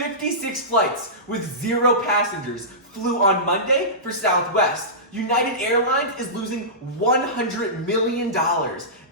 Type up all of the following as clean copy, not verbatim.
56 flights with 0 passengers flew on Monday for Southwest. United Airlines is losing $100 million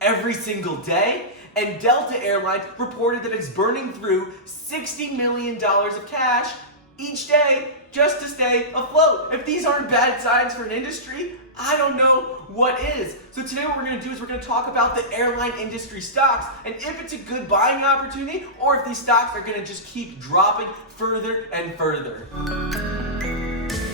every single day, and Delta Airlines reported that it's burning through $60 million of cash each day just to stay afloat. If these aren't bad signs for an industry, I don't know what is. So today what we're going to do is we're going to talk about the airline industry stocks and if it's a good buying opportunity or if these stocks are going to just keep dropping further and further.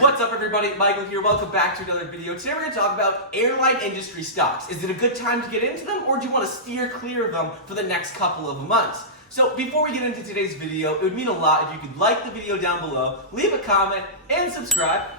What's up everybody, Michael here, welcome back to another video. Today we're going to talk about airline industry stocks. Is it a good time to get into them or do you want to steer clear of them for the next couple of months? So before we get into today's video, it would mean a lot if you could like the video down below, leave a comment, and subscribe.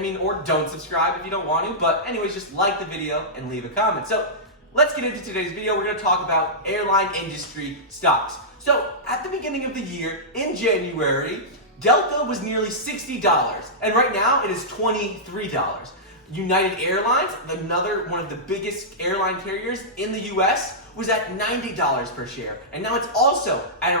Or don't subscribe if you don't want to, but anyways, just like the video and leave a comment. So let's get into today's video. We're going to talk about airline industry stocks. So at the beginning of the year, in January, Delta was nearly $60, and right now it is $23. United Airlines, another one of the biggest airline carriers in the US, was at $90 per share, and now it's also at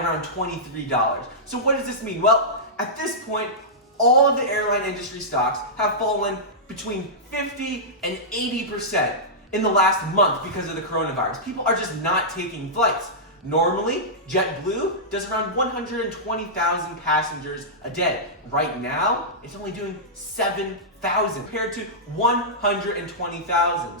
around $23. So what does this mean? Well, at this point, all of the airline industry stocks have fallen between 50 and 80% in the last month because of the coronavirus. People are just not taking flights. Normally, JetBlue does around 120,000 passengers a day. Right now, it's only doing 7,000 compared to 120,000.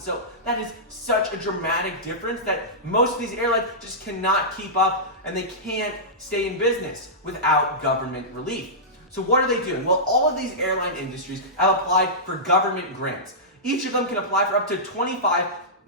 So that is such a dramatic difference that most of these airlines just cannot keep up and they can't stay in business without government relief. So what are they doing? Well, all of these airline industries have applied for government grants. Each of them can apply for up to $25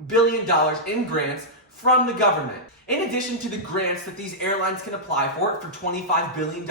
billion in grants from the government. In addition to the grants that these airlines can apply for $25 billion,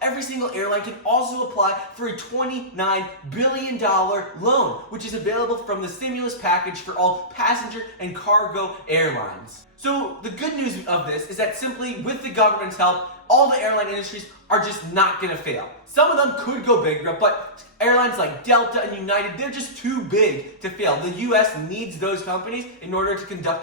every single airline can also apply for a $29 billion loan, which is available from the stimulus package for all passenger and cargo airlines. So the good news of this is that simply with the government's help, all the airline industries are just not going to fail. Some of them could go bankrupt, but airlines like Delta and United, they're just too big to fail. The US needs those companies in order to conduct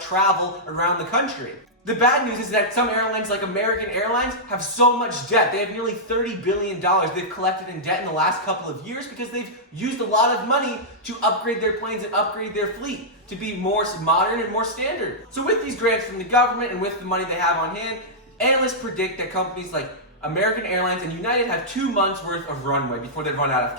travel around the country. The bad news is that some airlines like American Airlines have so much debt. They have nearly $30 billion they've collected in debt in the last couple of years because they've used a lot of money to upgrade their planes and upgrade their fleet to be more modern and more standard. So with these grants from the government and with the money they have on hand, analysts predict that companies like American Airlines and United have 2 months worth of runway before they run out of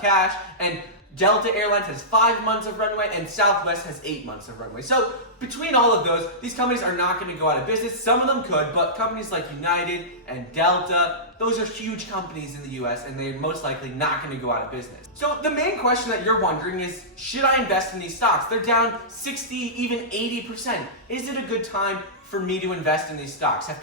cash, and Delta Airlines has 5 months of runway, and Southwest has 8 months of runway. So between all of those, these companies are not going to go out of business. Some of them could, but companies like United and Delta, those are huge companies in the US, and they're most likely not going to go out of business. So the main question that you're wondering is, should I invest in these stocks? They're down 60, even 80%. Is it a good time for me to invest in these stocks? Have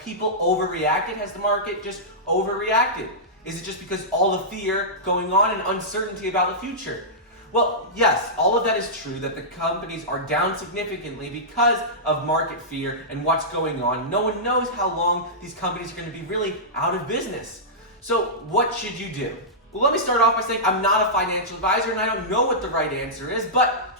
people overreacted? Has the market just overreacted? Is it just because all the fear going on and uncertainty about the future? Well, yes, all of that is true, that the companies are down significantly because of market fear and what's going on. No one knows how long these companies are going to be really out of business. So what should you do? Well, let me start off by saying I'm not a financial advisor and I don't know what the right answer is, but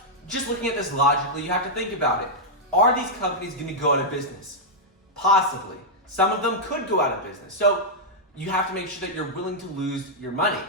just looking at this logically, you have to think about it. Are these companies going to go out of business? Possibly. Some of them could go out of business. So you have to make sure that you're willing to lose your money.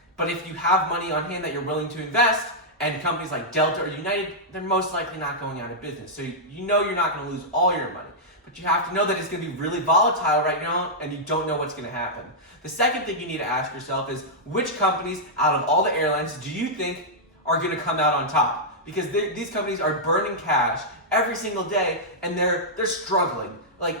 But if you have money on hand that you're willing to invest, and companies like Delta or United, they're most likely not going out of business. So you know you're not going to lose all your money. But you have to know that it's going to be really volatile right now, and you don't know what's going to happen. The second thing you need to ask yourself is, which companies out of all the airlines do you think are going to come out on top? Because these companies are burning cash every single day, and they're struggling. Like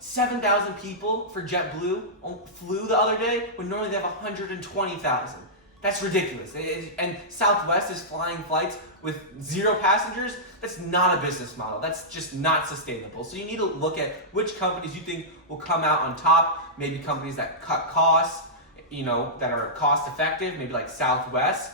7,000 people for JetBlue flew the other day, when normally they have 120,000. That's ridiculous. And Southwest is flying flights with 0 passengers. That's not a business model. That's just not sustainable. So you need to look at which companies you think will come out on top. Maybe companies that cut costs, that are cost effective, maybe like Southwest,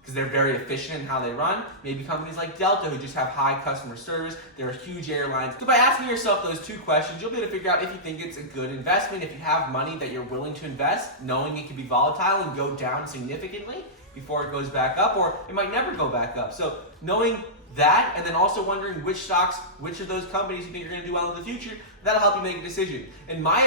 because they're very efficient in how they run. Maybe companies like Delta, who just have high customer service. They're huge airlines. So by asking yourself those 2 questions, you'll be able to figure out if you think it's a good investment, if you have money that you're willing to invest, knowing it can be volatile and go down significantly before it goes back up, or it might never go back up. So knowing that, and then also wondering which stocks, which of those companies you think are going to do well in the future, that'll help you make a decision. In my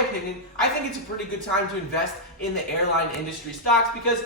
opinion, I think it's a pretty good time to invest in the airline industry stocks because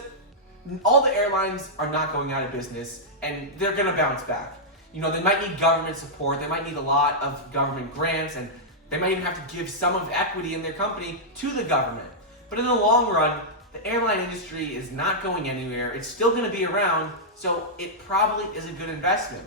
all the airlines are not going out of business and they're going to bounce back. You know, they might need government support, they might need a lot of government grants, and they might even have to give some of equity in their company to the government. But in the long run, the airline industry is not going anywhere. It's still going to be around, so it probably is a good investment.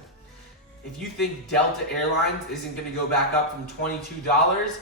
If you think Delta Airlines isn't going to go back up from $22,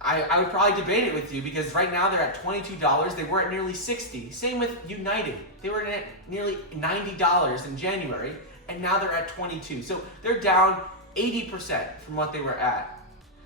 I would probably debate it with you because right now they're at $22. They were at nearly $60. Same with United. They were at nearly $90 in January, and now they're at $22. So they're down 80% from what they were at.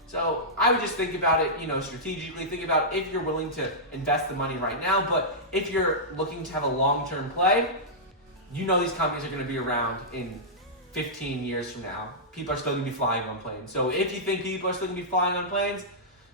So I would just think about it, strategically. Think about if you're willing to invest the money right now, but if you're looking to have a long-term play, these companies are going to be around in 15 years from now. People are still going to be flying on planes. So if you think people are still going to be flying on planes,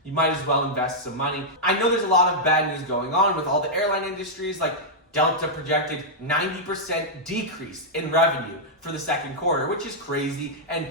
you might as well invest some money. I know there's a lot of bad news going on with all the airline industries, like Delta projected 90% decrease in revenue for the second quarter, which is crazy. And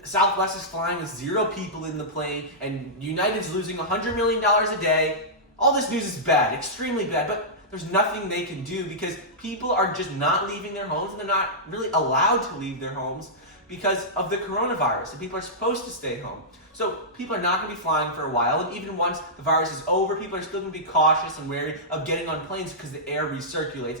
Southwest is flying with 0 people in the plane, and United's losing $100 million a day. All this news is bad, extremely bad, but there's nothing they can do because people are just not leaving their homes, and they're not really allowed to leave their homes because of the coronavirus, and people are supposed to stay home. So people are not going to be flying for a while, and even once the virus is over, people are still going to be cautious and wary of getting on planes because the air recirculates.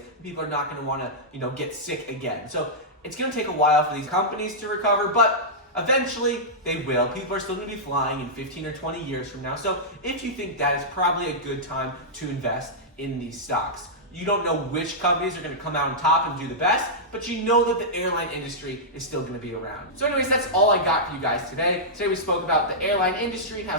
People are not going to want to, get sick again. So it's going to take a while for these companies to recover, but eventually they will. People are still going to be flying in 15 or 20 years from now. So if you think that is probably a good time to invest in these stocks. You don't know which companies are going to come out on top and do the best, but you know that the airline industry is still going to be around. So anyways, that's all I got for you guys today. Today we spoke about the airline industry and how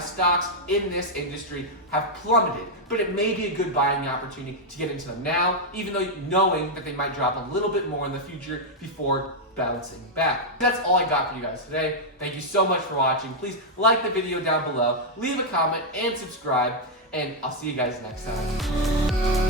stocks in this industry have plummeted, but it may be a good buying opportunity to get into them now, even though knowing that they might drop a little bit more in the future before bouncing back. That's all I got for you guys today. Thank you so much for watching. Please like the video down below, leave a comment, and subscribe, and I'll see you guys next time.